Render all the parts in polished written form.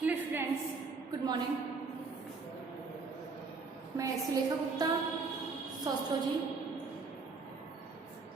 Hello students, good morning. मैं Sulekha Gupta, sociology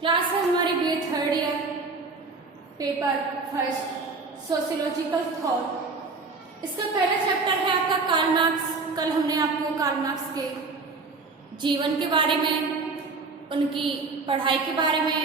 class है हमारी BA third year, paper first sociological thought. इसका पहला चैप्टर है आपका कार्ल मार्क्स। कल हमने आपको कार्ल मार्क्स के जीवन के बारे में, उनकी पढ़ाई के बारे में,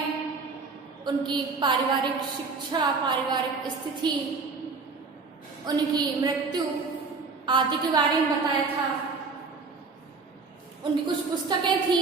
उनकी पारिवारिक शिक्षा, पारिवारिक स्थिति, उनकी मृत्यु आदि के बारे में बताया था। उनकी कुछ पुस्तकें थी,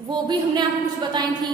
वो भी हमने आपको कुछ बताई थी।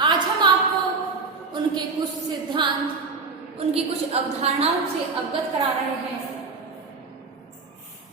आज हम आपको उनके कुछ सिद्धांत, उनकी कुछ अवधारणाओं से अवगत करा रहे हैं।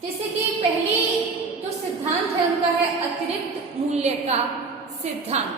जैसे कि पहली जो सिद्धांत है उनका है अतिरिक्त मूल्य का सिद्धांत।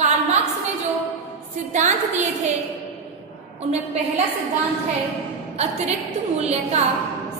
कार्ल मार्क्स ने जो सिद्धांत दिए थे उनमें पहला सिद्धांत है अतिरिक्त मूल्य का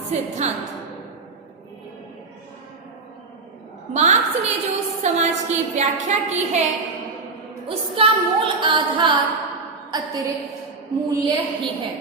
सिद्धांत। मार्क्स ने जो समाज की व्याख्या की है उसका मूल आधार अतिरिक्त मूल्य ही है।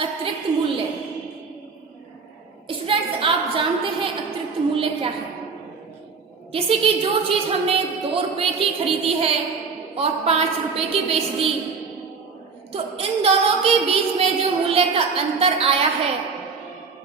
अतिरिक्त मूल्य, स्टूडेंट्स आप जानते हैं अतिरिक्त मूल्य क्या है? जैसे कि जो चीज हमने 2 रुपए की खरीदी है और 5 रुपए की बेच दी, तो इन दोनों के बीच में जो मूल्य का अंतर आया है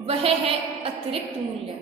वह है अतिरिक्त मूल्य।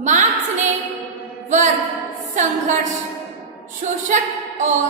मार्क्स ने वर्ग, संघर्ष, शोषक और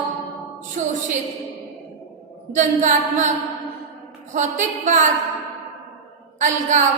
शोषित, द्वंद्वात्मक, भौतिकवाद, अलगाव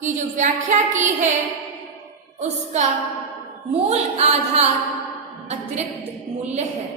की जो व्याख्या की है उसका मूल आधार अतिरिक्त मूल्य है।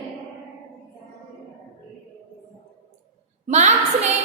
मार्क्स ने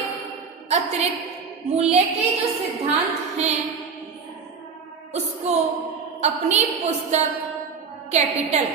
अतिरिक्त मूल्य के जो सिद्धांत हैं उसको अपनी पुस्तक कैपिटल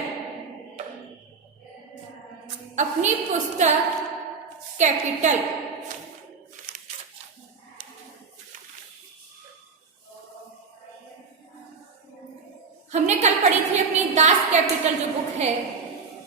हमने कल पढ़ी थी अपनी दास कैपिटल जो बुक है,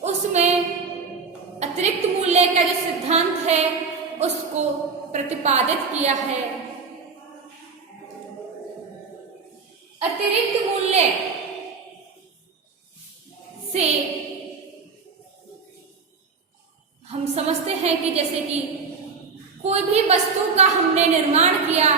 उसमें अतिरिक्त मूल्य का जो सिद्धांत है उसको प्रतिपादित किया है। अतिरिक्त मूल्य से हम समझते हैं कि जैसे कि कोई भी वस्तु का हमने निर्माण किया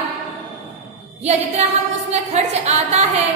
या जितना हम उसमें खर्च आता है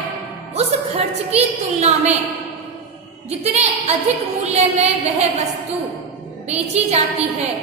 उस खर्च की तुलना में जितने अधिक मूल्य में वह वस्तु बेची जाती है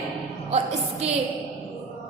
और इसके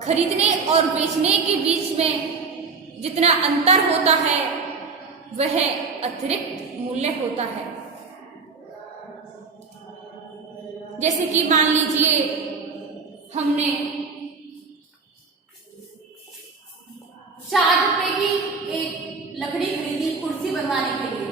खरीदने और बेचने के बीच में जितना अंतर होता है वह अतिरिक्त मूल्य होता है। जैसे कि मान लीजिए हमने 4 रुपए की एक लकड़ी खरीदी कुर्सी बनवाने के लिए।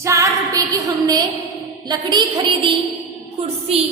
4 रुपए की हमने लकड़ी खरीदी कुर्सी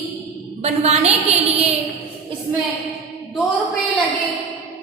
बनवाने के लिए, इसमें 2 रुपए लगे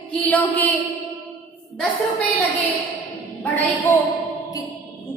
किलो के, 10 रुपए लगे बढ़ई को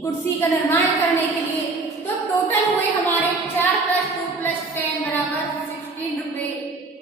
कुर्सी का निर्माण करने के लिए, तो टोटल हुए हमारे 4 + 2 + 10 बराबर 16 रुपए।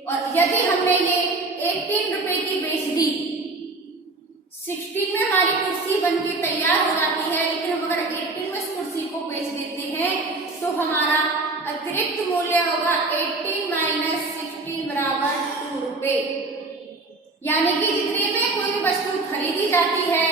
और यदि हमने ये 18 रुपए की बेच दी, 16 में हमारी कुर्सी बनके तैयार हो जाती है, लेकिन हम अगर 18 में इस कुर्सी को बेच देते हैं तो हमारा अतिरिक्त मूल्य होगा 18 - 16 बराबर 2 रुपए। यानी कि जितने में कोई भी वस्तु खरीदी जाती है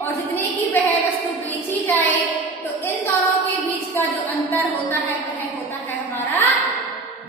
और जितने की वह वस्तु बेची जाए, तो इन दोनों के बीच का जो अंतर होता है वह होता है हमारा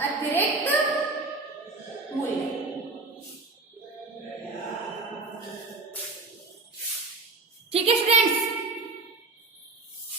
अतिरिक्त मूल्य। ठीक है स्टूडेंट्स,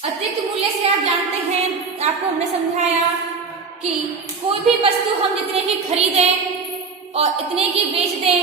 अतिरिक्त मूल्य से आप जानते हैं, आपको हमने समझाया कि कोई भी वस्तु हम जितने की खरीदें और इतने की बेच दें,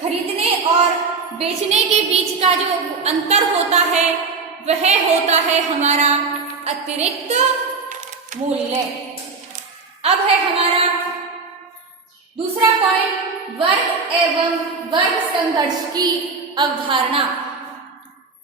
खरीदने और बेचने के बीच का जो अंतर होता है वह होता है हमारा अतिरिक्त मूल्य। अब है हमारा दूसरा पॉइंट, वर्ग एवं वर्ग संघर्ष की अवधारणा।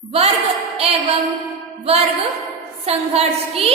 वर्ग एवं वर्ग संघर्ष की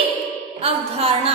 अवधारणा।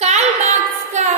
कार्ल मार्क्स का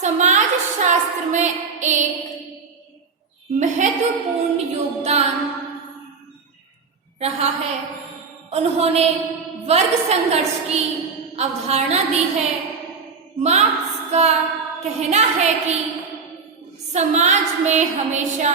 समाजशास्त्र में एक महत्वपूर्ण योगदान रहा है। उन्होंने वर्ग संघर्ष की अवधारणा दी है। मार्क्स का कहना है कि समाज में हमेशा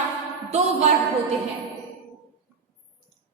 दो वर्ग होते हैं,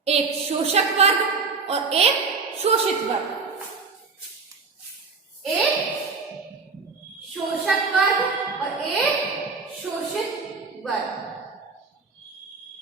एक शोषक वर्ग और एक शोषित वर्ग। एक शोषक वर्ग और एक शोषित वर्ग।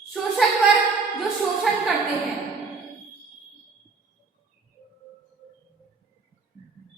शोषक वर्ग जो शोषण करते हैं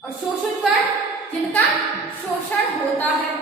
और शोषित वर्ग जिनका शोषण होता है।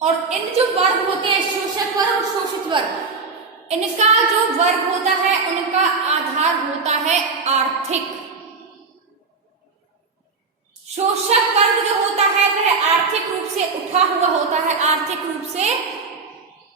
और इन जो वर्ग होते हैं, शोषक वर्ग और शोषित वर्ग, इनका जो वर्ग होता है उनका आधार होता है आर्थिक। शोषक वर्ग जो होता है वह आर्थिक रूप से उठा हुआ होता है, आर्थिक रूप से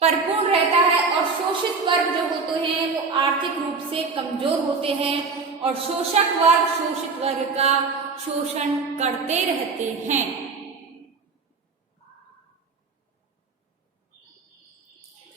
परिपूर्ण रहता है, और शोषित वर्ग जो होते हैं वो आर्थिक रूप से कमजोर होते हैं और शोषक वर्ग शोषित वर्ग का शोषण करते रहते हैं।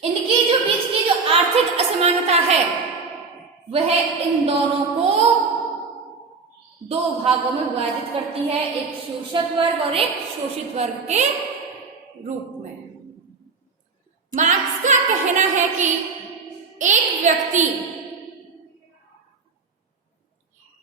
इनकी जो बीच की जो आर्थिक असमानता है वह इन दोनों को दो भागों में विभाजित करती है, एक शोषक वर्ग और एक शोषित वर्ग के रूप में। मार्क्स का कहना है कि एक व्यक्ति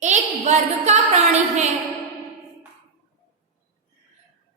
एक वर्ग का प्राणी है।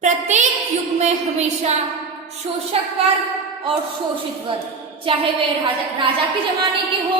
प्रत्येक युग में हमेशा शोषक वर्ग और शोषित वर्ग, चाहे वे राजा के जमाने के हो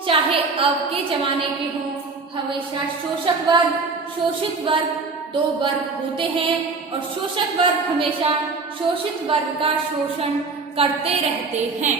चाहे अब के जमाने के हो, हमेशा शोषक वर्ग शोषित वर्ग दो वर्ग होते हैं और शोषक वर्ग हमेशा शोषित वर्ग का शोषण करते रहते हैं।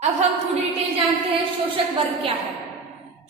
अब हम थोड़ी डिटेल जानते हैं शोषक वर्ग क्या है।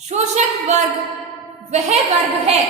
शोषक वर्ग वह वर्ग है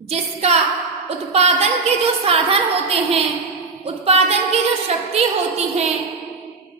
जिसका उत्पादन के जो साधन होते हैं, उत्पादन की जो शक्ति होती है,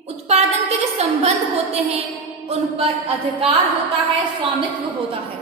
उत्पादन के जो संबंध होते हैं उन पर अधिकार होता है, स्वामित्व होता है।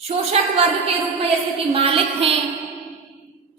शोषक वर्ग के रूप में जैसे कि मालिक हैं,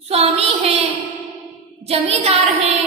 स्वामी हैं, जमींदार हैं,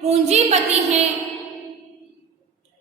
पूंजीपति हैं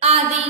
आदि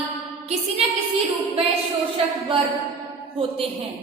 किसी न किसी रूप में शोषक वर्ग होते हैं।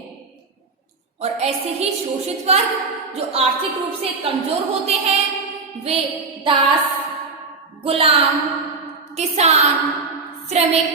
और ऐसे ही शोषित वर्ग जो आर्थिक रूप से कमजोर होते हैं वे दास, गुलाम, किसान, श्रमिक,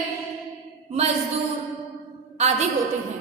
मजदूर आदि होते हैं।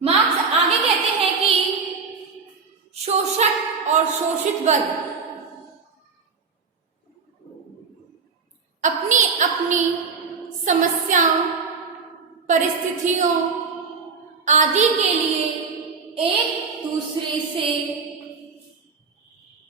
मार्क्स आगे कहते हैं कि शोषक और शोषित वर्ग अपनी अपनी समस्याओं, परिस्थितियों आदि के लिए एक दूसरे से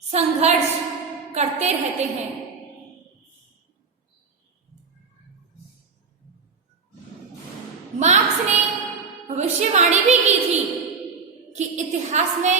संघर्ष करते रहते हैं। मार्क्स ने भविष्यवाणी भी की थी कि इतिहास में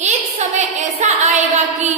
एक समय ऐसा आएगा कि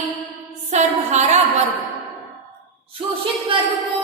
सर्वहारा वर्ग, शोषित वर्ग को,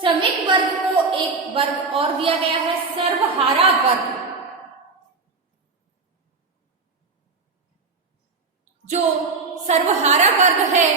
श्रमिक वर्ग को एक वर्ग और दिया गया है, सर्वहारा वर्ग, जो सर्वहारा वर्ग है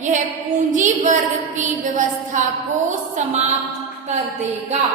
यह पूंजी वर्ग की व्यवस्था को समाप्त कर देगा।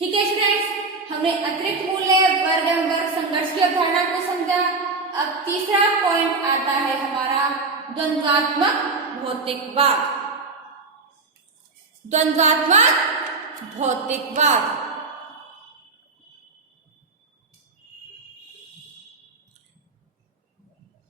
ठीक है स्टूडेंट्स, हमने अतिरिक्त मूल्य, वर्ग एवं वर्ग संघर्ष की अवधारणा को समझा। अब तीसरा पॉइंट आता है हमारा द्वंद्वात्मक भौतिकवाद। द्वंद्वात्मक भौतिकवाद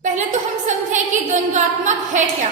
पहले तो हम समझें कि द्वंद्वात्मक है क्या।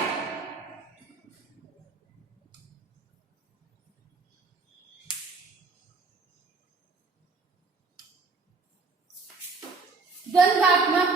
द्वंद्वात्मक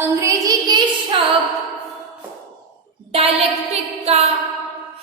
अंग्रेजी के शब्द डायलेक्टिक का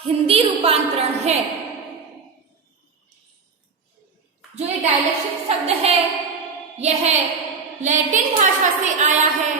हिंदी रूपांतरण है। डायलेक्टिक शब्द है, यह लैटिन भाषा से आया है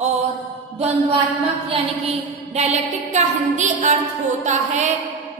और द्वंद्वात्मक यानी कि डायलेक्टिक का हिंदी अर्थ होता है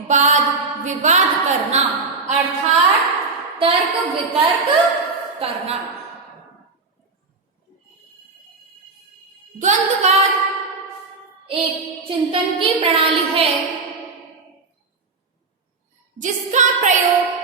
वाद विवाद करना, अर्थात तर्क वितर्क करना। द्वंद्ववाद एक चिंतन की प्रणाली है जिसका प्रयोग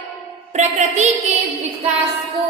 प्रकृति के विकास को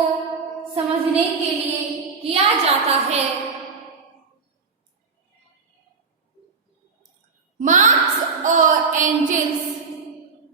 समझने के लिए किया जाता है। मार्क्स और एंजेल्स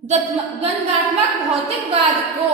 द्वंद्वात्मक भौतिकवाद को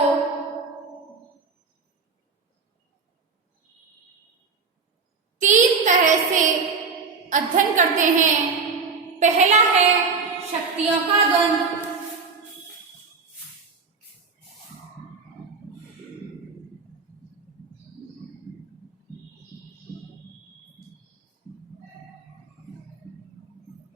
तीन तरह से अध्ययन करते हैं। पहला है शक्तियों का द्वंद्व,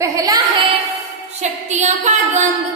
पहला है शक्तियों का द्वंद्व,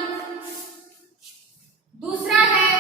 दूसरा है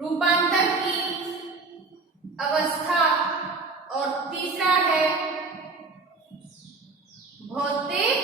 रूपांतर की अवस्था और तीसरा है भौतिक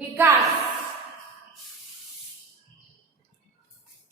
विकास।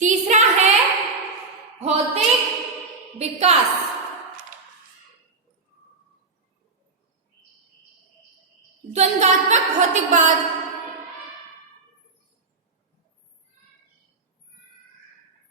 तीसरा है भौतिक विकास। द्वंद्वात्मक भौतिकवाद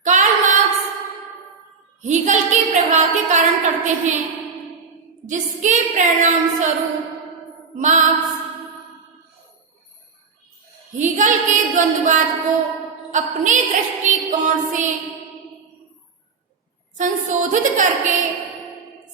कार्ल मार्क्स हीगल के प्रभाव के कारण करते हैं, जिसके परिणाम स्वरूप मार्क्स हीगल के द्वंद्ववाद को अपने दृष्टिकोण से संशोधित करके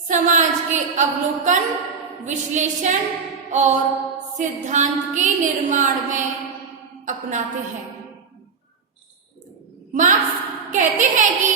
समाज के अवलोकन, विश्लेषण और सिद्धांत के निर्माण में अपनाते हैं। मार्क्स कहते हैं कि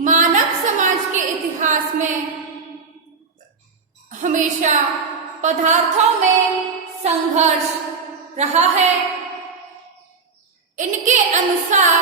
मानव समाज के इतिहास में हमेशा पदार्थों में संघर्ष रहा है। इनके अनुसार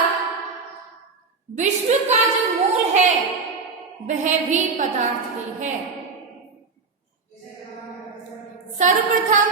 विश्व का जो मूल है वह भी पदार्थ ही है। सर्वप्रथम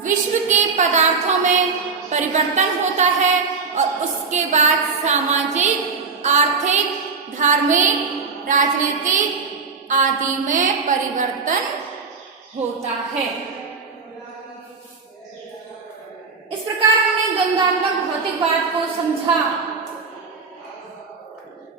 विश्व के पदार्थों में परिवर्तन होता है और उसके बाद सामाजिक, आर्थिक, धार्मिक, राजनीतिक आदि में परिवर्तन होता है। इस प्रकार हमने द्वंद्वात्मक भौतिकवाद को समझा।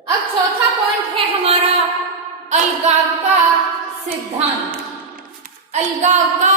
अब चौथा पॉइंट है हमारा अलगाव का सिद्धांत। अलगाव का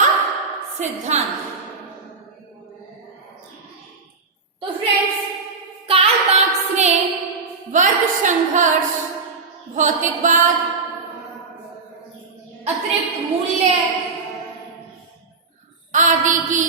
सिद्धांत। तो फ्रेंड्स, कार्ल मार्क्स ने वर्ग संघर्ष, भौतिकवाद, अतिरिक्त मूल्य आदि की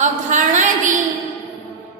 अवधारणाएं दी,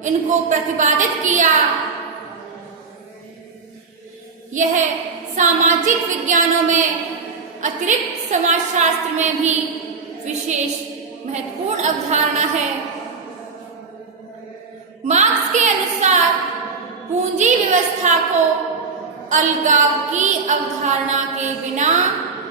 इनको प्रतिपादित किया। यह सामाजिक विज्ञानों में अतिरिक्त समाजशास्त्र में भी विशेष महत्वपूर्ण अवधारणा है। मार्क्स के अनुसार पूंजी व्यवस्था को अलगाव की अवधारणा के बिना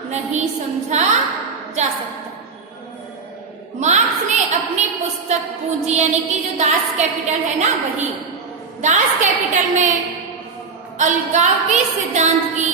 नहीं समझा जा सकता। मार्क्स ने अपनी पुस्तक पूंजी यानी कि जो दास कैपिटल है ना, वही दास कैपिटल में अलगाव के सिद्धांत की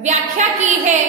व्याख्या की है।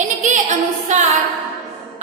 इनके अनुसार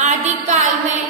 आदिकाल में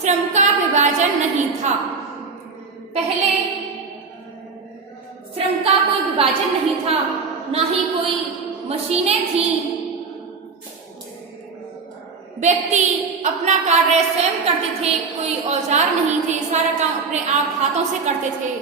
श्रम का विभाजन नहीं था। पहले श्रम का कोई विभाजन नहीं था, ना ही कोई मशीनें थी। व्यक्ति अपना कार्य स्वयं करते थे, कोई औजार नहीं थे, सारा काम अपने आप हाथों से करते थे।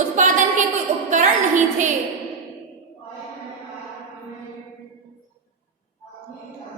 उत्पादन के कोई उपकरण नहीं थे,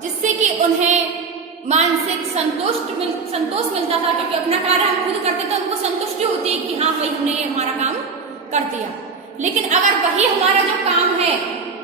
जिससे कि उन्हें मानसिक संतोष मिलता था, क्योंकि अपना कार्य हम खुद करते थे, उनको संतुष्टि होती है कि हाँ भाई हमने ये हमारा काम कर दिया। लेकिन अगर वही हमारा जो काम है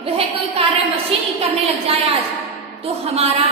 वह कोई कार्य मशीन करने लग जाए आज, तो हमारा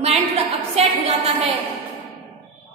माइंड थोड़ा अपसेट हो जाता है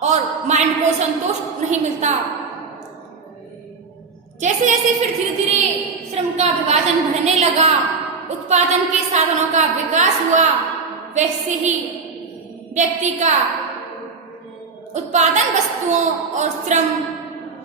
और माइंड को संतोष नहीं मिलता। जैसे जैसे फिर धीरे धीरे श्रम का विभाजन बढ़ने लगा, उत्पादन के साधनों का विकास हुआ, वैसे ही व्यक्ति का उत्पादन वस्तुओं और श्रम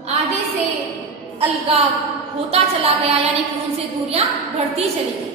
आदि से अलगाव होता चला गया, यानी कि उनसे दूरियां बढ़ती चली गई।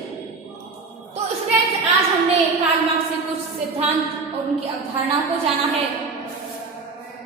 तो स्टूडेंट्स, आज हमने कार्ल मार्क्स से कुछ सिद्धांत और उनकी अवधारणाओं को जाना है।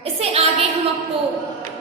इससे आगे हम आपको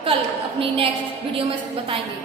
कल अपनी नेक्स्ट वीडियो में बताएंगे।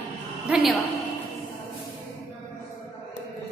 धन्यवाद।